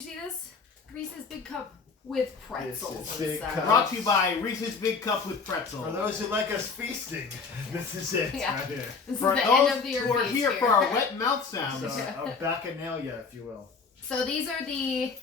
See this? Reese's Big Cup with pretzels. Brought to you by Reese's Big Cup with pretzels. For those who like us feasting, this is it right here. This for is the those end of the year who are here for our wet mouth sounds. So, a bacchanalia, if you will. So these are the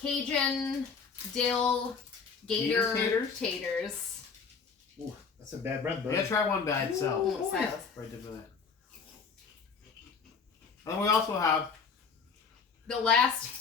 Cajun dill gator taters. Ooh, that's a bad bread, bro. Yeah, try one by itself. Ooh, Right different. And we also have the last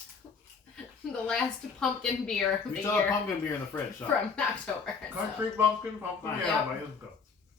pumpkin beer of we the still have year pumpkin beer in the fridge. So. from October. Country pumpkin. Fine. Yeah, Yep. let's go.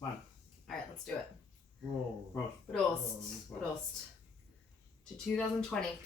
Fine. All right, let's do it. Whoa. Prost to 2020.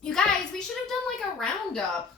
You guys, we should have done like a roundup.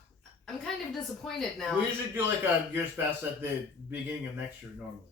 I'm kind of disappointed now. We usually do like a year's fast at the beginning of next year normally.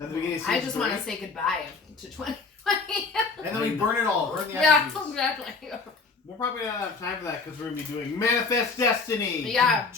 At the beginning of I season just 3. want to say goodbye to 2020. And then we burn it all. Burn the Yeah, effigies. exactly. We're probably not have time for that because we're gonna be doing Manifest Destiny. Yeah.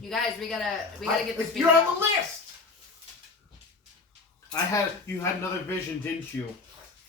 You guys, we gotta get this. You're on the list. You had another vision, didn't you?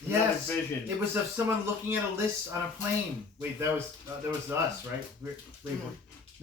Yes. Another vision. It was of someone looking at a list on a plane. Wait, that was us, right? No,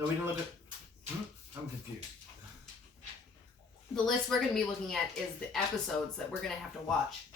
we didn't look at. I'm confused. The list we're gonna be looking at is the episodes that we're gonna have to watch.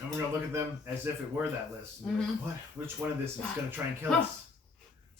And we're gonna look at them as if it were that list. And like, what? Which one of this is gonna try and kill us?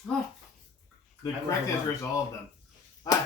The correct answer is all of them.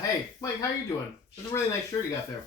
Hey, Mike, how are you doing? That's a really nice shirt you got there.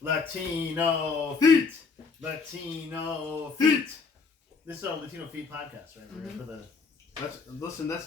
Latino feet. Latino feet. This is our Latino feet podcast, right? For the. That's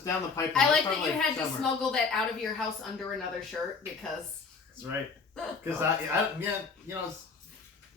down the pipe. I like that you had to smuggle that out of your house under another shirt because. That's right. Because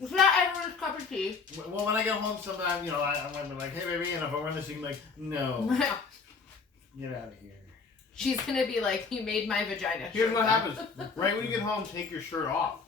it's not everyone's cup of tea. Well, when I get home, sometimes I'm like, hey baby, and if I wear this, you can be like, no, get out of here. She's gonna be like, you made my vagina. Here's what happens: right when you get home, take your shirt off.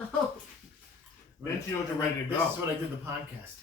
Then you know you're ready to go. This is what I did the podcast.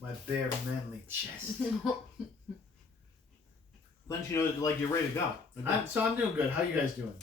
My bare manly chest. Then you know, like you're ready to go. I'm doing good. How you guys doing?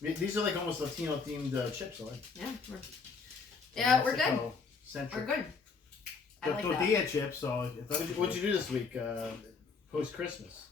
These are like almost Latino themed chips, right? Yeah, we're good. Centric. We're good. I like tortilla chips. So what'd you do this week? Post Christmas.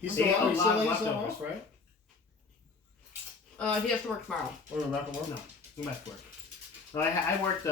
He's still leftovers, right? He has to work tomorrow. Or not to work? No, he might work. So I worked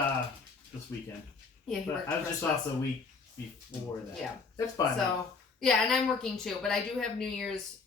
this weekend. Yeah, he worked. I was just off the week before that. Yeah, that's fine. So and I'm working too, but I do have New Year's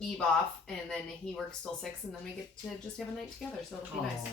Eve off, and then he works till 6, and then we get to just have a night together. So it'll be nice.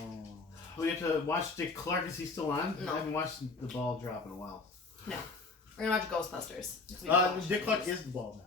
We have to watch Dick Clark. Is he still on? No. I haven't watched the ball drop in a while. No, we're gonna watch Ghostbusters. Dick Clark is the ball now.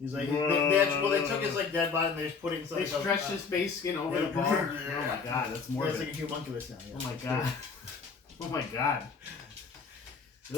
He's like, they took his like dead body and they just put it inside. They stretched his face skin over the ball. Oh my god, that's more. It's like a homunculus now. Yeah. Oh my god. Oh my god.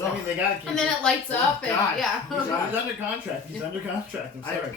I mean, they got to. And then it lights up, and yeah. He's under contract. I'm sorry.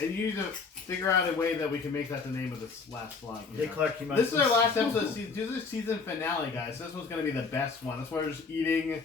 You need to figure out a way that we can make that the name of this last vlog. Dick Clark came out. This is our last episode. This is the season finale, guys. This one's gonna be the best one. That's why we're just eating.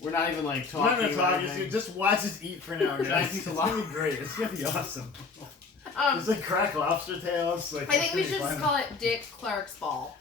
We're not even like talking. We're not gonna talk. Just watch us eat for now, guys. It's gonna be great. It's gonna be awesome. It's like cracked lobster tails. Like, I think we should just call it Dick Clark's ball.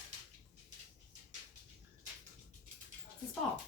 It's his ball.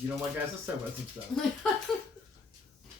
You know what, guys? Let's talk about some stuff.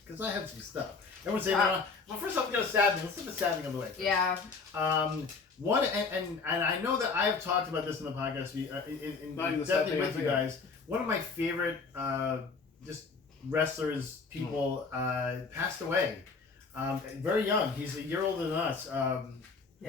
Because I have some stuff. Everyone's saying, well, first off, we got a sad thing. Let's get the sad thing on the way first. Yeah. One, and I know that I've talked about this in the podcast, definitely with you guys. One of my favorite just wrestlers, people, passed away. Very young. He's a year older than us.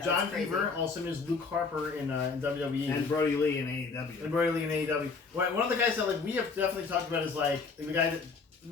John Beaver, also known as Luke Harper in WWE. And Brody Lee in AEW. One of the guys that we have definitely talked about is like the guy that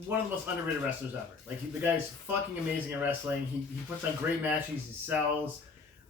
one of the most underrated wrestlers ever. Like the guy is fucking amazing at wrestling. He puts on great matches. He sells.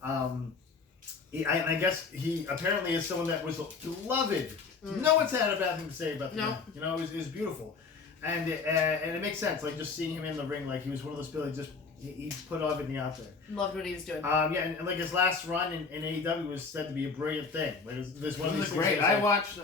I guess he apparently is someone that was beloved. No one's had a bad thing to say about the guy. You know, it was beautiful, and it makes sense. Like just seeing him in the ring, like he was one of those people that just. He put everything out there. Loved what he was doing. And like his last run in AEW was said to be a brilliant thing. Like this one of these great. I watched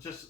just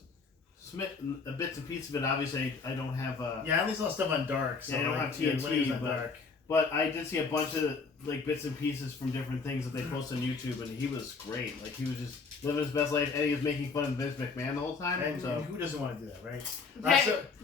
bits and pieces of it. Obviously, I don't have. Yeah, at least a lot of stuff on Dark. So I don't have TNT. On Dark. But I did see a bunch of like bits and pieces from different things that they posted on YouTube, and he was great. Like he was just living his best life, and he was making fun of Vince McMahon the whole time. And so who doesn't want to do that, right?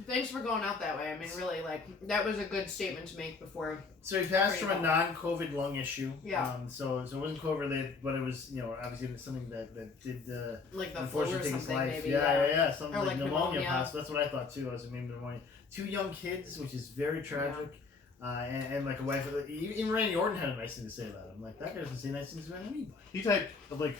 Thanks for going out that way. I mean, really, like that was a good statement to make before. So he passed from a non-COVID lung issue. Yeah. So it wasn't COVID related, but it was obviously something that did like the flu or take his something life. maybe. Yeah. Something or like pneumonia. pneumonia. That's what I thought too. I was maybe pneumonia. 2 young kids, which is very tragic. And like a wife, even Randy Orton had a nice thing to say about him. Like that guy doesn't say nice things about anybody. he typed like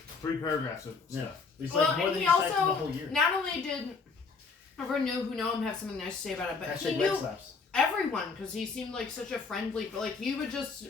3 paragraphs of stuff. He's Well, like more and than he he typed in the also whole year. not only did everyone who know him have something nice to say about it, but he #red knew slaps. everyone because he seemed like such a friendly. But like he was just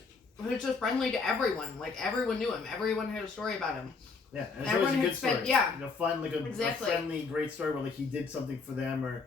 friendly to everyone. Like everyone knew him. Everyone had a story about him. Yeah, and it's always a good story. Fun, like a friendly, great story where like he did something for them or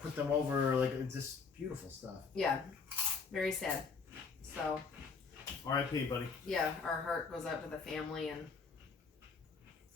put them over. Like it's just beautiful stuff. Yeah, very sad. So. R.I.P. buddy. Yeah, our heart goes out to the family and.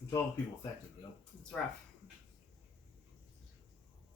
It's all the people affected, It's rough.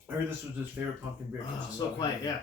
I heard this was his favorite pumpkin beer. So quiet, yeah.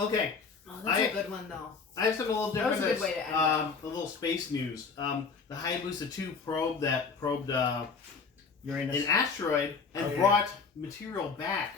Okay. Oh, that's a good one though. I have something a little different. That was a good way to end a little space news. The Hayabusa 2 probe that probed Uranus. an asteroid and brought material back.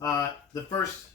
The first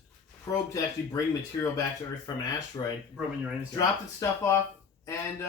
probe to actually bring material back to Earth from an asteroid. Probing Uranus. Dropped its stuff off and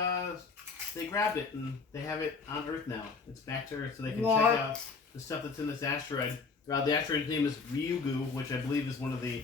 they grabbed it and they have it on Earth now. It's back to Earth so they can check out the stuff that's in this asteroid. The asteroid's name is Ryugu, which I believe is one of the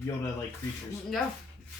Yoda-like creatures. No.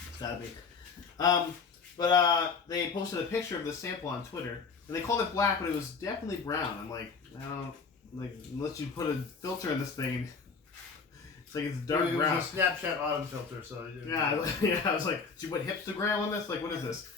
It's gotta be. But they posted a picture of the sample on Twitter, and they called it black, but it was definitely brown. I'm like, I don't unless you put a filter in this thing. It's like it's dark brown. It was a Snapchat autumn filter, so yeah. I was like, did you put hipstagram on this? Like, what is this?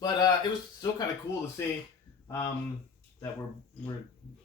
But it was still kind of cool to see that we're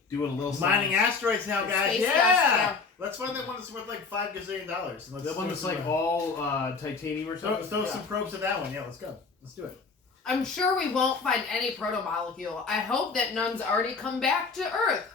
doing a little mining asteroids now, guys. Space Yeah. dust, yeah. Let's find that one that's worth like $5 gazillion. That one that's like all titanium or something. Throw some probes to that one. Yeah, let's go. Let's do it. I'm sure we won't find any proto-molecule. I hope that none's already come back to Earth.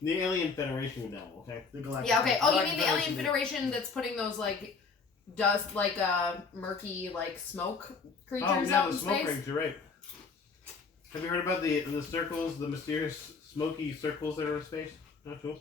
The Alien Federation would know, okay? Yeah, okay. Oh, you mean the Alien Federation that's putting those, like, dust, like, murky, like, smoke creatures out in space? Oh, yeah, the smoke rings, you're right. Have you heard about the circles, the mysterious smoky circles that are in space? Not cool.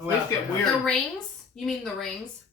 Space get weird. The rings? You mean the rings?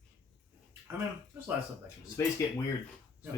I mean, there's a lot of stuff that can be. Space get weird.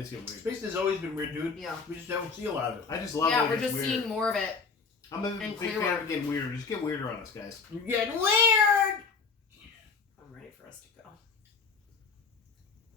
Space has always been weird, dude. Yeah. We just don't see a lot of it. I just love it. Yeah, we're just seeing more of it. I'm a big fan of getting weirder. Just get weirder on us, guys. You get weird! I'm ready for us to go.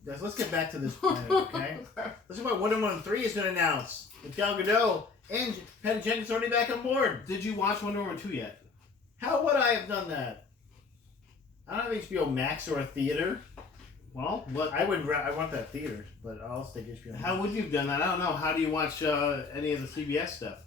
Guys, let's get back to this planet, okay? Let's talk about what 113 is going to announce. With Gal Gadot and Patty Jenkins already back on board. Did you watch Wonder Woman 2 yet? How would I have done that? I don't have HBO Max or a theater. Well, but I want that theater, but I'll take HBO Max. How would you have done that? I don't know. How do you watch any of the CBS stuff?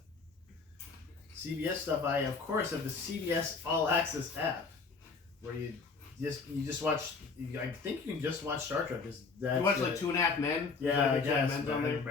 CBS stuff, I of course have the CBS All Access app, where you just watch. I think you can just watch Star Trek. You watch like 2.5 Men. Yeah, like I guess. Men's on there.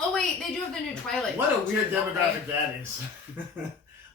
Oh wait, they do have the new Twilight. What a weird demographic that is.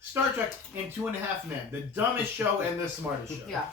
Star Trek and 2.5 Men, the dumbest show and the smartest show. Yeah.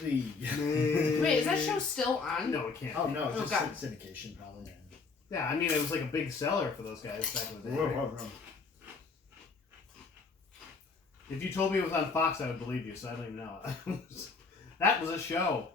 Wait, is that show still on? No, it can't. Oh no, it's God. just syndication probably. Yeah, I mean it was like a big seller for those guys back in the day. Whoa. If you told me it was on Fox, I would believe you, so I don't even know. That was a show.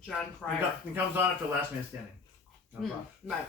John Cryer. It comes on after Last Man Standing. On Fox. Right.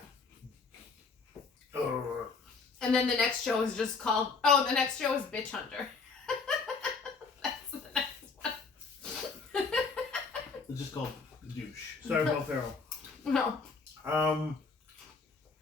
And then the next show is just called... Oh, the next show is Bitch Hunter. That's the next one. It's just called Douche. Sorry about Farrell. No.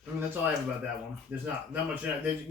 I mean, that's all I have about that one. There's not much in it. It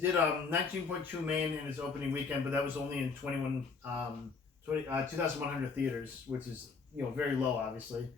did 19.2 million in its opening weekend, but that was only in 2,100 theaters, which is very low, obviously.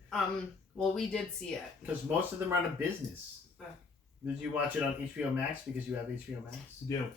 Well, we did see it because most of them are out of business. Did you watch it on HBO Max because you have HBO Max? I do.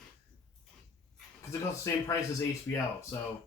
Because it costs the same price as HBO, so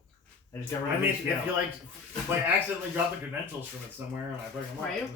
I just got rid of HBO. If I accidentally drop the credentials from it somewhere and I break them up, right?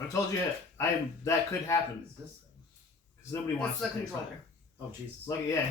I told you that could happen. This thing. Because nobody wants the controller. Oh Jesus! Like if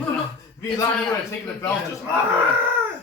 he's on you and taking the belt just off.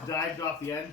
dived off the end.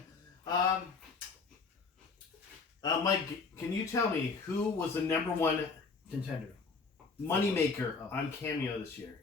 Mike, can you tell me who was the #1 contender moneymaker on Cameo this year?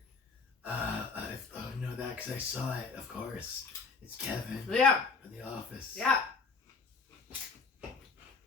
I know that because I saw it, of course. It's Kevin. Yeah. From The Office. Yeah.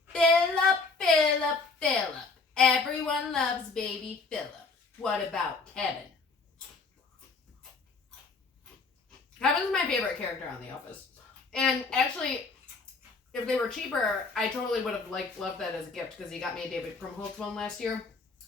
Philip, Philip, Philip. Everyone loves baby Philip. What about Kevin? Kevin's my favorite character on The Office. And actually, if they were cheaper, I totally would have loved that as a gift because he got me a David Krumholtz one last year.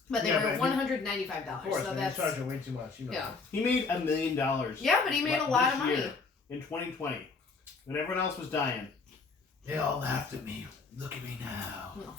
But they were $195. Of course, so that's charging way too much. You know. Yeah. He made $1 million. Yeah, but he made a lot of money. Year, in 2020, when everyone else was dying. They all laughed at me. Look at me now. No.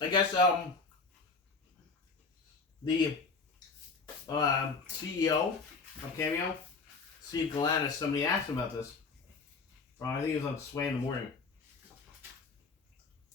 I guess the CEO of Cameo, Steve Galanis, somebody asked him about this. I think it was on Sway in the Morning.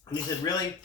And he said, really?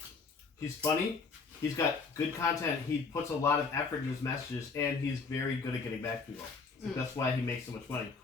He's funny. He's got good content. He puts a lot of effort in his messages, and he's very good at getting back to people. So that's why he makes so much money.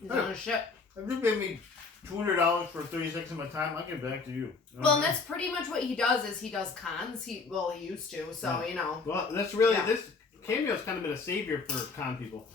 He's on his ship. If you gave me $200 for 30 seconds of my time, I'll get back to you. Well, and that's pretty much what he does. Is he does cons? He used to. So you know. Well, that's really this Cameo's kind of been a savior for con people.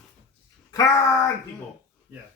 Con people. Yeah.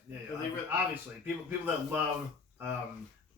Obviously, people that love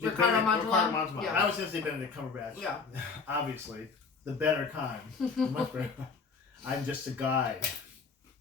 Ricardo Montalban. Yeah. I was gonna say Benedict Cumberbatch. Yeah. Obviously, the better con. Much better. I'm just a guy.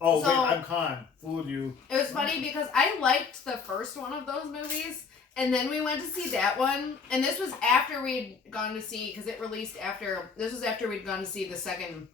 Oh, wait, I'm con. Fooled you. It was funny because I liked the first one of those movies, and then we went to see that one, and this was after we'd gone to see, because it released after, this was after we'd gone to see the second,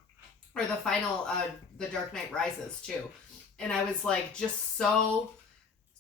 or the final, The Dark Knight Rises, too. And I was, like, just so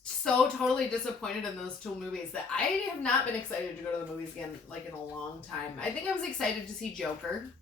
totally disappointed in those two movies that I have not been excited to go to the movies again, like, in a long time. I think I was excited to see Joker.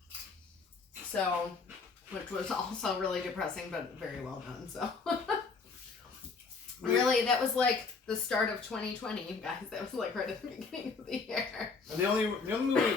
So, which was also really depressing, but very well done, so. Really, that was, like, the start of 2020, you guys. That was, like, right at the beginning of the year. The only movie,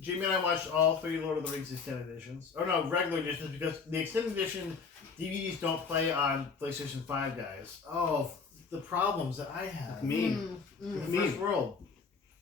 Jamie and I watched all 3 Lord of the Rings extended editions. Oh, no, regular editions, because the extended edition DVDs don't play on PlayStation 5, guys. Oh, the problems that I have. First world.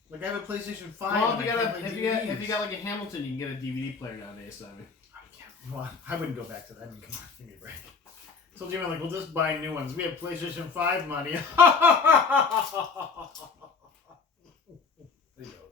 Like, I have a PlayStation 5. Well, if you got like a Hamilton, you can get a DVD player nowadays, Simon. Well, I wouldn't go back to that. I mean, come on, give me a break. So Jamie, like, we'll just buy new ones. We have PlayStation 5 money. There you go.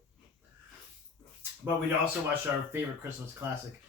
But we also watched our favorite Christmas classic,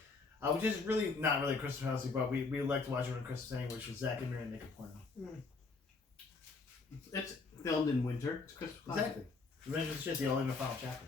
which is really not really a Christmas classic, but we like to watch it on Christmas anyway, which was Zack and Miri Naked Porno. It's filmed in winter. It's Christmas classic. Exactly. Revenge of the Shit, the all in the final chapter.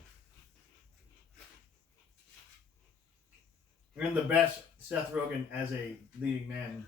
And the best Seth Rogen as a leading man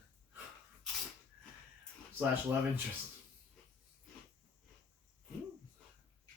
/ love interest.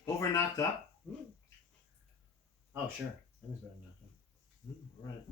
Over Knocked Up? Oh, sure. That is better than Knocked Up. Right.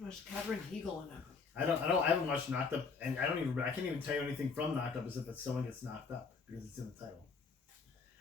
There's Catherine Hegel in it. I haven't watched Knocked Up, and I can't even tell you anything from Knocked Up except that someone gets knocked up because it's in the title.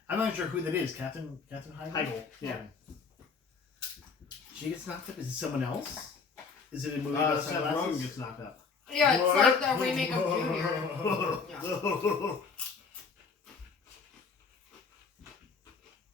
I'm not sure who that is. Captain Heigl? Yeah. She gets knocked up? Is it someone else? Is it a movie about Seth Rogen gets knocked up? Yeah, it's like the remake of Junior. Yeah.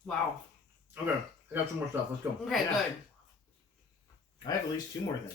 Wow. Okay, I got some more stuff. Let's go. Okay, good. I have at least 2 more things.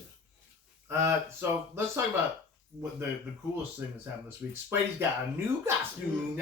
So let's talk about what the coolest thing that's happened this week. Spidey's got a new costume.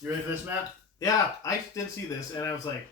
You ready for this, Matt? Yeah, I did see this, and I was like,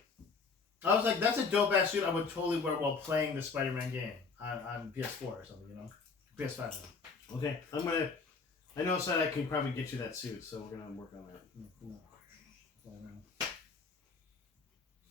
that's a dope ass suit I would totally wear while playing the Spider-Man game on PS4 or something, you know? PS5 now. Okay, I know I can probably get you that suit, so we're gonna work on that.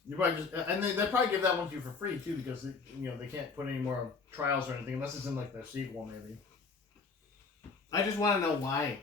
You probably just, and they'll probably give that one to you for free too, because they can't put any more trials or anything unless it's in like the sequel maybe. I just want to know why.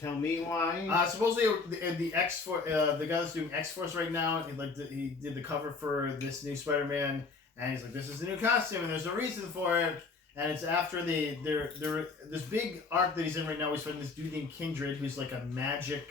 Tell me why. Supposedly the the guy that's doing X-Force right now, he did the cover for this new Spider-Man, and he's like, this is the new costume, and there's a reason for it, and it's after this big arc that he's in right now. He's fighting this dude named Kindred, who's like a magic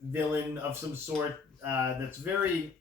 villain of some sort. That's very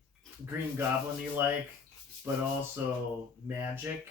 Green Goblin-y like, but also magic.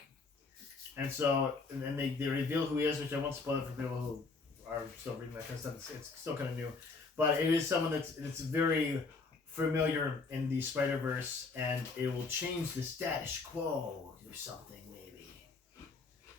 And so, and they reveal who he is, which I won't spoil it for people who are still reading that kind of stuff. It's still kind of new, but it is someone that's very familiar in the Spider-Verse, and it will change the status quo or something maybe.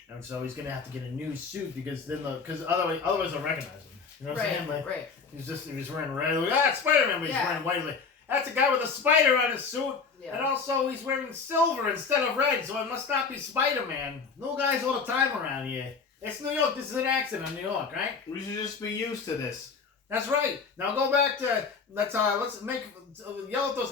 And so he's gonna have to get a new suit because otherwise they'll recognize him. You know what I'm saying? Like, right. He's wearing red. Like, it's Spider-Man, but he's wearing white. Like, that's a guy with a spider on his suit. Yeah. And also, he's wearing silver instead of red, so it must not be Spider-Man. No guys all the time around here. It's New York. This is an accident in New York, right? We should just be used to this. That's right. Now go back to let's yell at those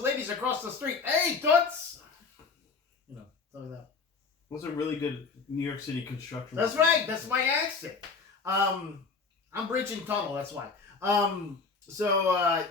ladies across the street. Hey, toots! You know, something like that. What's a really good New York City construction? That's right. That's my accent. I'm bridging tunnel. That's why.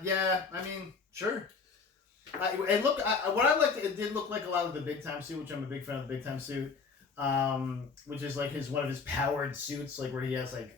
Yeah. I mean, sure. What I liked, it did look like a lot of the Big Time suit, which I'm a big fan of the Big Time suit, which is like one of his powered suits, like where he has like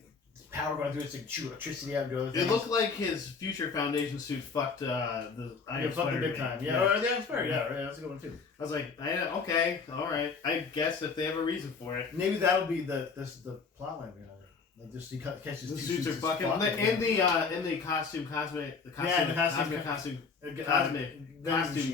power going through it to shoot electricity out and do other things. It looked like his future Foundation suit fucked the Big Time, yeah, or the Iron Spider, yeah, that's a good one too. I was like, okay, all right, I guess if they have a reason for it, maybe that'll be the plot line behind it. Like just he catches the two suits are fucking in the costume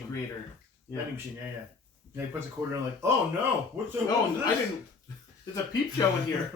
creator. Vending machine, yeah. Yeah, he puts a quarter in like, oh no, what's this? I didn't. There's a peep show in here.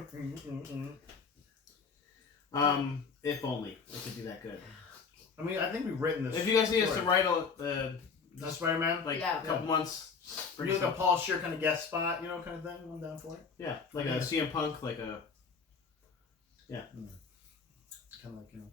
If only it could be that good. I mean, I think we've written this. If you guys need us to write the Spider-Man, like a couple months, or like a Paul Scheer kind of guest spot, you know, kind of thing. I'm down for it. Yeah, like a CM Punk, like a. Yeah. Kind of like, you know.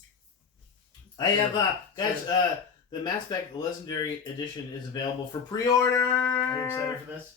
I have, guys, the Mass Effect Legendary Edition is available for pre-order. Are you excited for this?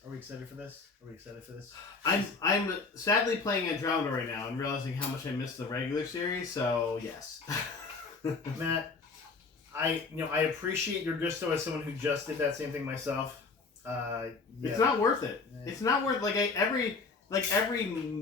I'm sadly playing Andromeda right now and realizing how much I missed the regular series, so yes. Matt, I appreciate your gusto as someone who just did that same thing myself. Yeah. It's not worth it. Yeah. It's not worth every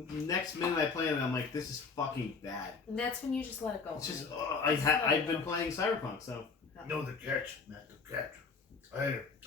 next minute I play it, I'm like, this is fucking bad. And that's when you just let it go. It's just, I've been playing Cyberpunk, so. No, the catch, Matt, the catch.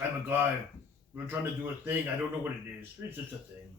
I'm a guy. We're trying to do a thing. I don't know what it is. It's just a thing.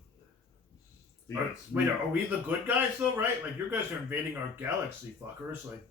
Are we the good guys, though, right? Like, you guys are invading our galaxy, fuckers. Like,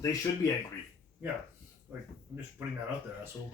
they should be angry. Yeah. Like, I'm just putting that out there, asshole.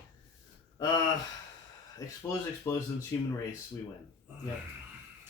Explosions, human race, we win. Yeah.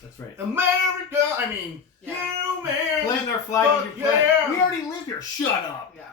That's right. America! I mean, humans! Plant our flag in your planet. Yeah. We already live here. Shut up! Yeah.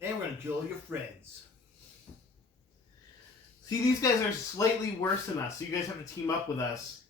And we're gonna kill your friends. See, these guys are slightly worse than us, so you guys have to team up with us.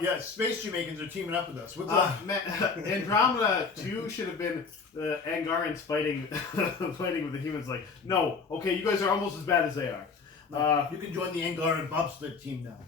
Yeah, Space Jamaicans are teaming up with us. What's up? Andromeda 2 should have been the Angarans fighting with the humans. Like, no, okay, you guys are almost as bad as they are. You can join the Angaran bobsled team now.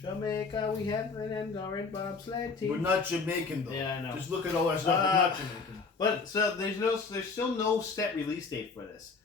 Jamaica, we have an Angaran bobsled team. We're not Jamaican though. Yeah, I know. Just look at all our stuff. We're not Jamaican. But so there's still no set release date for this.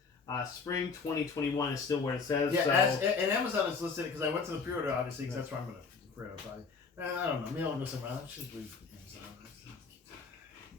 Spring 2021 is still where it says. Yeah, so. And Amazon is listed because I went to the pre-order obviously because that's where I'm gonna pre-order probably. I don't know. Maybe I'll go somewhere else. I should leave Amazon.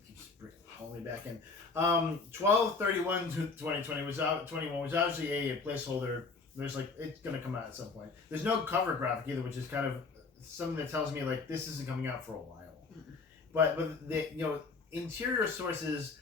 Keeps hauling me back in. 12/31/2020 was out. 21 was obviously a placeholder. There's like it's gonna come out at some point. There's no cover graphic either, which is kind of something that tells me like this isn't coming out for a while. Mm-hmm. But the interior sources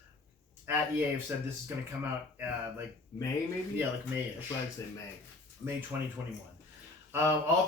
at EA have said this is gonna come out like May maybe. Yeah, like May. That's why I'd say May. May 2021.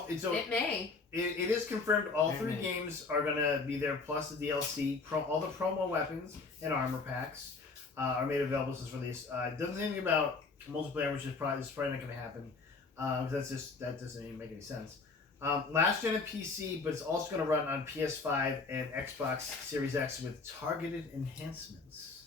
It may. It is confirmed all three games are gonna be there, plus the DLC. All the promo weapons and armor packs are made available since release. It doesn't say anything about multiplayer, which is probably not going to happen. That doesn't even make any sense. Last gen of PC, but it's also going to run on PS5 and Xbox Series X with targeted enhancements.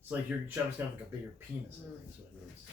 It's like your Chubby's going to have like a bigger penis. I think is what it is.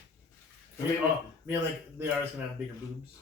Like the artist's going to have bigger boobs.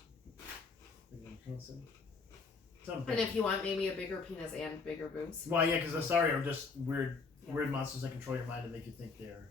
And if you want maybe a bigger penis and bigger boobs. Well, yeah, because Asari are just weird monsters that control your mind and make you think they're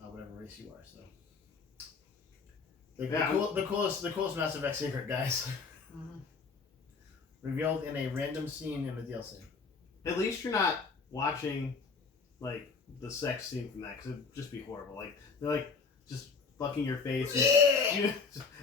whatever race you are. So. The coolest Mass Effect secret, guys. Mm-hmm. Revealed in a random scene in the DLC. At least you're not watching, like, the sex scene from that, because it'd just be horrible. Like, they're like, just fucking your face,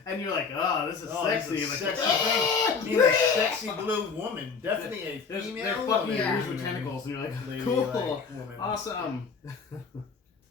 and you're like, oh, this is sexy. This is Like, sexy thing. Being a sexy blue woman, definitely a female they're woman. fucking your ears with tentacles, and you're like, cool, woman. awesome.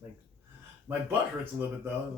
Like, my butt hurts a little bit though.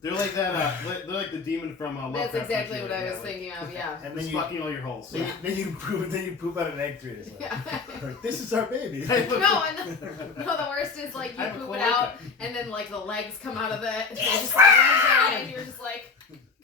They're like that. They're like the demon from That's Lovecraft exactly Country, what I was like, thinking of. Yeah. And just fucking all your holes. Then you poop out an egg 3 days later. Like, this is our baby. No, and the worst is like you I have a poop it cloaca. out, and then like the legs come out of it, and you're just like, and you're just like,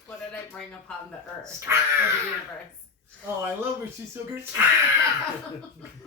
what did I bring upon the earth or the universe? Oh, I love her. She's so good.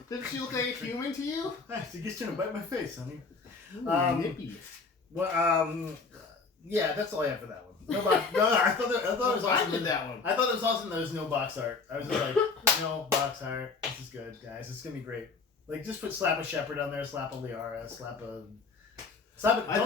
Doesn't she look like a human to you? She gets trying to bite my face, honey. Ooh, nippy. Well, yeah, that's all I have for that one. I thought it was awesome. I did that one. I thought it was awesome. There was no box art. I was just like, no box art. This is good, guys. It's gonna be great. Like, just slap a Shepherd on there, slap a Liara, don't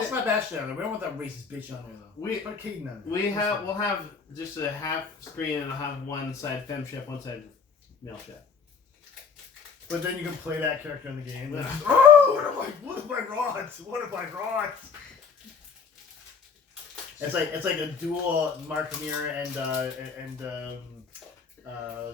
slap Ashley on there. We don't want that racist bitch on there though. Put Caden on there. We'll have just a half screen and I'll have one side femme chef, one side male chef. But then you can play that character in the game. Oh, what have I wrought? What have I wrought? It's like a dual Mark Hamill and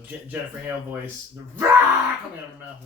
Jennifer Hale voice coming out of her mouth.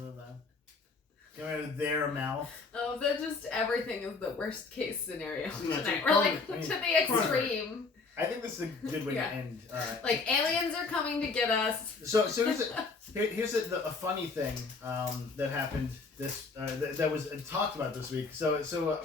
Coming out of their mouth. Oh, that just everything is the worst case scenario Yeah, tonight. We're like to the extreme. I think this is a good way to end. Like aliens are coming to get us. So here's a funny thing that happened that was talked about this week. So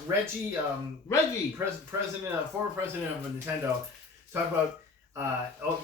Reggie, former president of Nintendo, talked about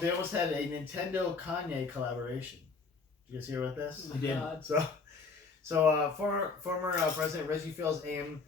they almost had a Nintendo Kanye collaboration. Did you guys hear about this? Oh my God. So former President Reggie Fils-Aime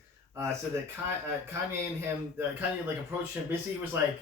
said that Kanye and him, Kanye like approached him. Basically, he was like,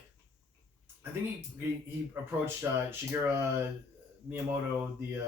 I think he approached Shigeru Miyamoto, the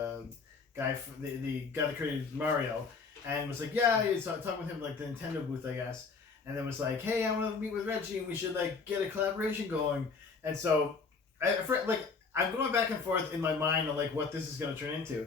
guy that created Mario, and was like, yeah, he's talking with him like the Nintendo booth, I guess, and then was like, hey, I want to meet with Reggie, and we should like get a collaboration going. And so, I'm going back and forth in my mind on like what this is going to turn into.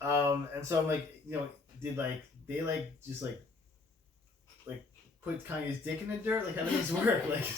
And so I'm like, did like they like just like put Kanye's dick in the dirt? Like, how does this work? Like,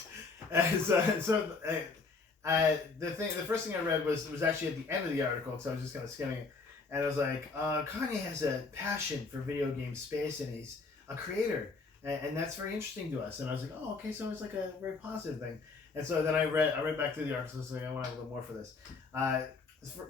the first thing I read was actually at the end of the article, because I was just kind of skimming it, and it was like, Kanye has a passion for video game space, and he's a creator, and that's very interesting to us. And I was like, oh, okay, so it's like a very positive thing. And so then I read back through the article, so I want to have a little more for this.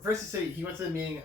First, he said he went to the meeting.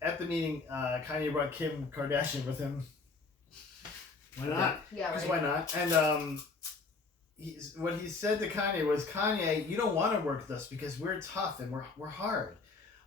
At the meeting, Kanye brought Kim Kardashian with him. Why not? Yeah, right. Why not? And what he said to Kanye was, Kanye, you don't want to work with us because we're tough and we're hard.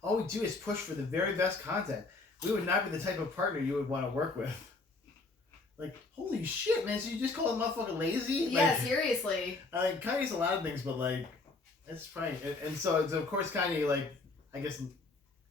All we do is push for the very best content. We would not be the type of partner you would want to work with. Like, holy shit, man! So you just call a motherfucker lazy? Yeah, like, seriously. Kanye's a lot of things, but like, it's fine. And so of course Kanye, like, I guess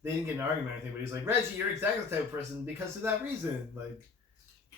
they didn't get an argument or anything, but he's like, Reggie, you're exactly the type of person because of that reason. Like,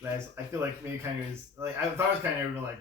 guys, I feel like maybe Kanye was like, I thought it was Kanye would be like,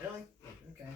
really? Like, okay.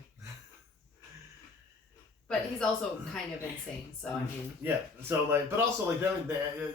But he's also kind of insane, so I mean. Yeah. So like, but also like,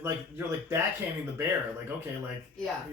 like you're like backhanding the bear. Like, okay, like. Yeah.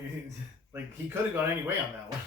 Like, he could have gone any way on that one.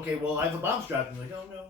Okay, well, I have a bomb strapped. And like, oh no.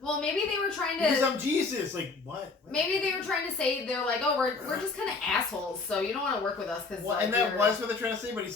Well, maybe they were trying to. Because I'm Jesus. Like, what? Maybe they were trying to say, they're like, oh, we're just kind of assholes, so you don't want to work with us because. Well, and that was what they're trying to say, but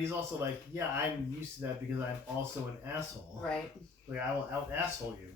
he's also like, yeah, I'm used to that because I'm also an asshole. Right. Like, I will out asshole you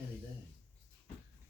any day.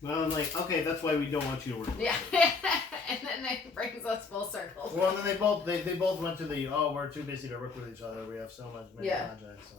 Well, I'm like, okay, that's why we don't want you to work with us. Yeah. And then it brings us full circle. Well, then they both went to the, we're too busy to work with each other. We have so many projects.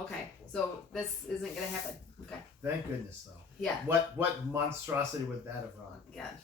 Okay, so this isn't gonna happen. Okay. Thank goodness, though. Yeah. What monstrosity would that have wrought? God.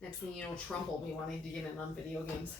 Next thing you know, Trump will be wanting to get in on video games.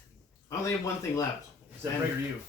I only have one thing left. Except for you.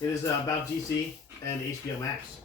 It is about DC and HBO Max.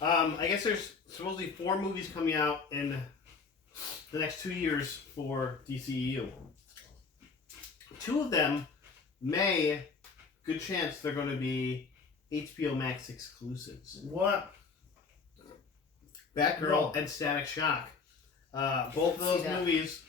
I guess there's supposedly 4 movies coming out in the next 2 years for DCEU. 2 of them good chance they're going to be HBO Max exclusives. What? Batgirl and Static Shock. Both of those movies,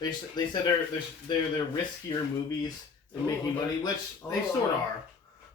they said they're riskier movies in making money, which they sort of are.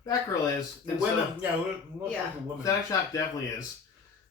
Batgirl is. The And women, so, like the women. Static Shock definitely is.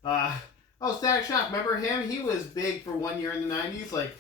Static Shock. Remember him? He was big for 1 year in the 90s. Like,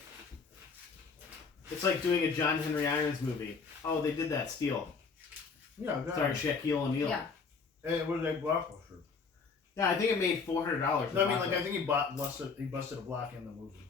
it's like doing a John Henry Irons movie. Oh, they did that. Steel. Yeah, Sorry, Shaquille O'Neal. Yeah. Hey, what did they block for? Yeah, I think it made $400. No, I mean, like, I think he busted a block in the movie.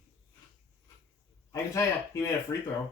I can tell you, he made a free throw. And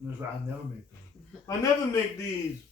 he was like, I never make them. I never make these.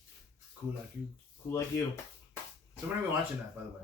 Cool like you. Cool like you. So when are we watching that, by the way?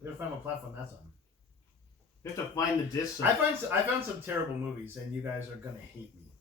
We gotta find what platform that's on. You have to find the disc. I found some terrible movies, and you guys are gonna hate me.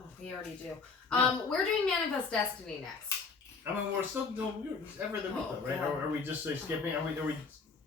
Oh, we already do. Yeah. We're doing Manifest Destiny next. I mean, we're still doing every other week, though, right? God. Or are we just like skipping? Are we?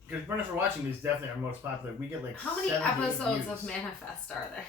Because Burner for Watching is definitely our most popular. We get like How many 7 to 8 episodes views. of Manifest are there?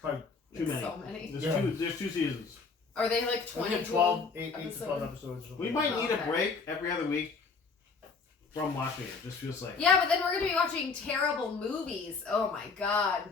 Probably too many. So many. There's two seasons. Are they like we 20? get 12, 8 to 12 episodes. We might need Okay. a break every other week from watching it. Just feels like. Yeah, but then we're gonna be watching terrible movies. Oh my god.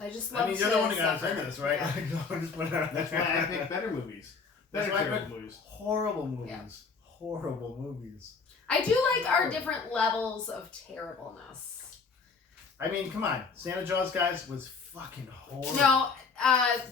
I just love I mean, you're the one who got us into this, right? Yeah. Like, no, just put it out. That's why I pick better movies. That's Better why I terrible pick movies. horrible movies. Yeah. Horrible movies. I do like our different levels of terribleness. I mean, come on. Santa Jaws, guys, was fucking horrible. No,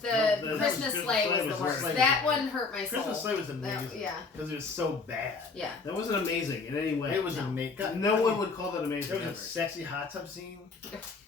the No, Christmas Christmas Sleigh Sleigh was was the worst. worse. That one hurt my soul. Christmas Sleigh was amazing. Yeah. Because it was so bad. Yeah. That wasn't amazing in any way. It was No. amazing. No one would call that amazing. There was ever. a sexy hot tub scene.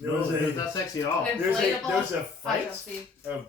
There No, was it's not sexy at all. An There's inflatable a fight. hot tub scene. A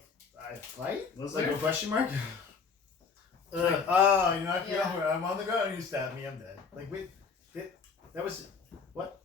fight? Was Like there? a question mark? You knocked me Yeah. over. I'm on the ground and you stabbed me. I'm dead. Like, wait. That was. What?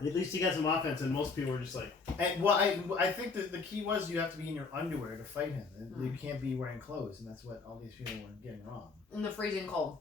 At least he got some offense, and most people were just like, And well, I think the key was you have to be in your underwear to fight him. You can't be wearing clothes, and that's what all these people were getting wrong. In the freezing cold.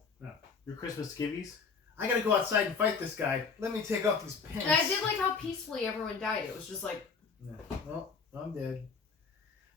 your Christmas skivvies? I gotta go outside and fight this guy. Let me take off these pants. And I did like how peacefully everyone died. It was just like, Yeah. Well, I'm dead.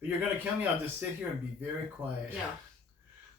But you're gonna kill me. I'll just sit here and be very quiet. yeah.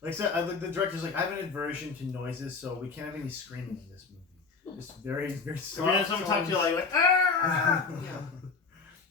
Like so, the director's like, I have an aversion to noises, so we can't have any screaming in this movie. Just very, very soft. Every time someone talks to you, like, ah! Yeah.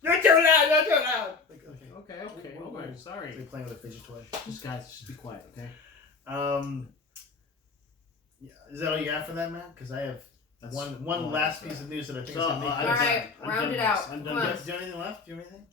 You're too loud. You're too loud. Like, okay. Okay. Oh my, sorry. It's like playing with a fidget toy. Just guys, just be quiet, okay? Yeah, is that all you got for that, man? Because I have That's one all I last got for piece that. of news that I think So, is gonna make. I'm All done. right, I'm round done it with out. this. I'm Come done on. with Do you have anything left? Do you have anything?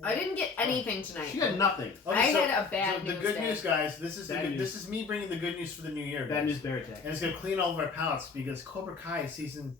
I didn't get anything tonight. She had nothing. I had a bad so the news good day. news, guys. This is Bad news. this is me bringing the good news for the new year. Bad guys. news bear attack. And it's gonna clean all of our palates because Cobra Kai season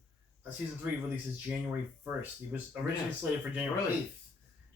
3 releases January 1st. It was originally slated for January Really? 8th.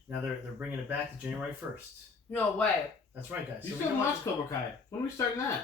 Now they're bringing it back to January 1st. No way. That's right, guys. You So still we can can watch Cobra Kai. When are we starting that?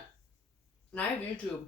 And I have YouTube.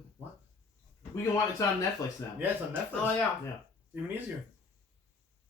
We can watch. It's on Netflix now. Yeah, it's on Netflix. Oh yeah. Even easier.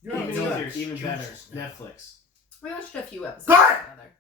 You're Even on easier, Netflix. even better. Jesus, man. Netflix. We watched a few episodes Guard! together.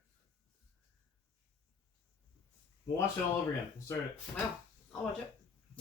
We'll watch it all over again. We'll start it. Wow. I'll watch it.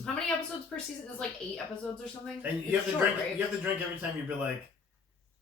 How many episodes per season? It's like 8 episodes or something. And you It's have to short, drink. right? You have to drink every time. You'd be like,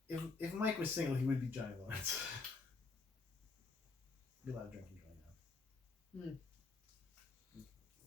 if Mike was single, he would be Johnny Lawrence. Be a lot of drinking going on.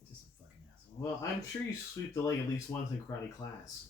Just a fucking asshole. Well, I'm sure you sweep the leg at least once in karate class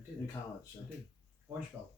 I did. in college. So. I did. Orange belt.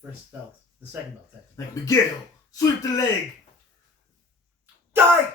First belt. The second belt, technically. Like Miguel, sweep the leg. Die!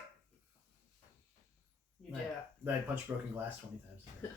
You did it. I punched broken glass 20 times. To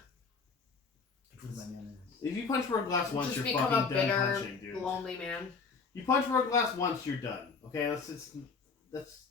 prove my man. If you punch broken glass once, Just you're become fucking a done bitter, punching, dude. lonely man. You punch broken glass once, you're done. Okay, that's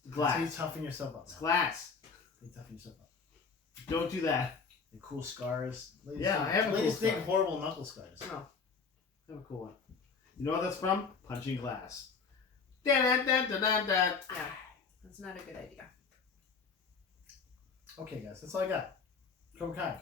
glass. So you toughen yourself up. It's Man. glass. You toughen yourself up. Don't do that. And cool scars. Ladies Yeah, dig- I have a cool Ladies dig scar. horrible knuckle scars. Oh. Have a cool one. You know what that's from? Punching glass. Da-da-da-da-da-da. Yeah. That's not a good idea. Okay, guys, that's all I got. Cobra Kai.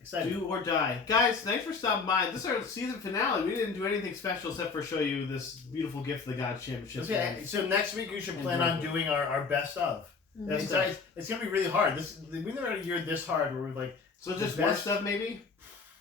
Excited. Do or die. Guys, thanks for stopping by. This is our season finale. We didn't do anything special except for show you this beautiful gift of the God Championship. Okay, so next week we should And plan on Brooklyn. doing our best of. Best It's, of. it's gonna be really hard. We've never had a year this hard where we're like, So just the more best- stuff, maybe?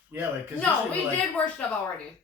yeah, like cause No, usually we we're like, did worst stuff already.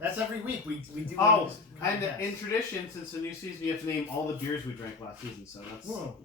That's every week. We do. Oh, one and contest. in tradition, since the new season, you have to name all the beers we drank last season. So that's Whoa.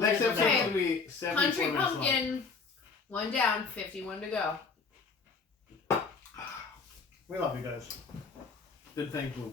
next episode Okay. will be 74 Country minutes long. Pumpkin, 1 down, 51 to go. We love you guys. Good thing, boom.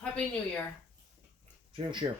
Happy New Year. Cheers.